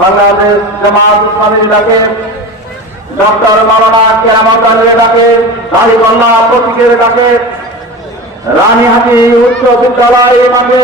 বাংলাদেশ জামাত ইসলামীর ডাকে ডক্টর মাওলানা কেরামত আলীর ডাকে দাড়িপাল্লা প্রতীকের ডাকে রানীহাটি উচ্চ বিদ্যালয় মাঠে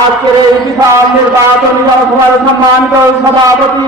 আজকের এই বিশাল নির্বাচনী জনসভার সম্মানিত সভাপতি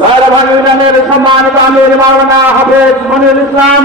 লয়লাভান ইউনিয়নের সম্মানিত আমির মাওলানা হাফেজ মনিরুল ইসলাম,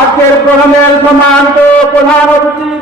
আজকের প্রোগ্রামের সম্মানিত প্রধান অতিথি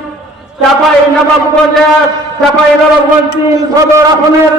চাঁপাইনবাবগঞ্জ ৩ সদর আসনের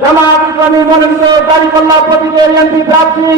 জামাত ইসলামী মনোনীত দাড়িপাল্লা প্রতীকের এমপি প্রার্থী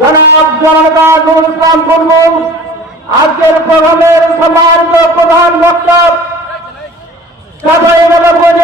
জনাব জননেতা নুরুল ইসলাম বুলবুল, আজকের প্রোগ্রামের সম্মানিত প্রধান বক্তা চাঁপাইনবাবগঞ্জ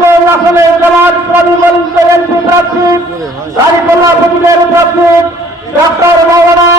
১ আসনের জামাত ইসলামী মনোনীত এমপি প্রার্থী দাড়িপাল্লা প্রতীকের প্রার্থী ডক্টর মাওলানা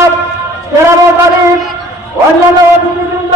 কেরামত আলী, অন্যান্য অতিথিবৃন্দ,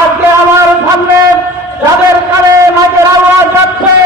আজকে আমার সামনে যাদের কানে মাইকের আওয়াজ যাচ্ছে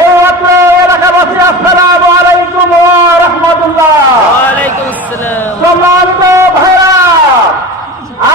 এই মাত্র এলাকাবাসী, আসসালামু আলাইকুম ওয়া রাহমাতুল্লাহ। ওয়ালাইকুম আসসালাম। সম্মানিত ভাইরা,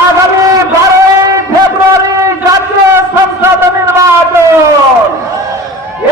আগামী 12 ফেব্রুয়ারি জাতীয় সংসদ নির্বাচন।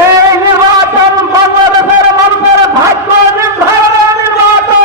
এই নির্বাচন বাংলাদেশের মানুষের ভাগ্য নির্ধারণের নির্বাচন।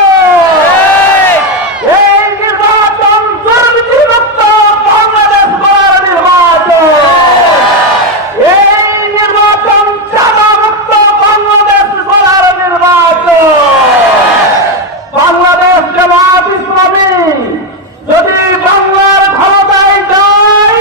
এই নির্বাচন দুর্নীতিমুক্ত বাংলাদেশ গড়ার নির্বাচন। এই নির্বাচন চাঁদামুক্ত বাংলাদেশ গড়ার নির্বাচন। বাংলাদেশ জামাত ইসলামী যদি বাংলার ক্ষমতায় যায়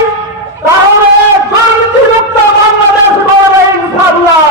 তাহলে দুর্নীতিমুক্ত বাংলাদেশ গড়বে ইনশাআল্লাহ,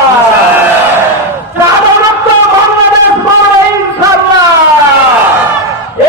চাঁদামুক্ত বাংলাদেশ গড়বে ইনশাআল্লাহ,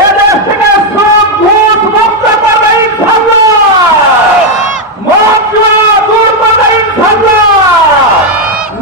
এদেশ থেকে সুদ ঘুষ মুক্ত করবে ইনশাআল্লাহ, মদ জুয়া দূর করবে ইনশাআল্লাহ,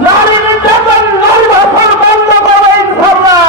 নারী নির্যাতন নারী ধর্ষণ বন্ধ করবে ইনশাআল্লাহ,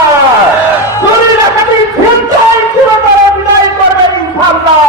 চুরি ডাকাতি ছিনতাই চিরতরে বিদায় করবে ইনশাআল্লাহ।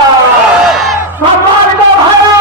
সম্মানিত ভাইরা,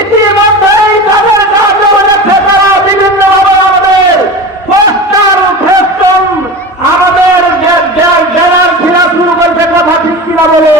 ইতিমধ্যেই তাদের কাজ হয়েছে, তারা বিভিন্নভাবে আমাদের পোস্টার ফেস্টুন আমাদের জেলার ফিরা শুরু করেছে, কথা ঠিক কিনা বলো?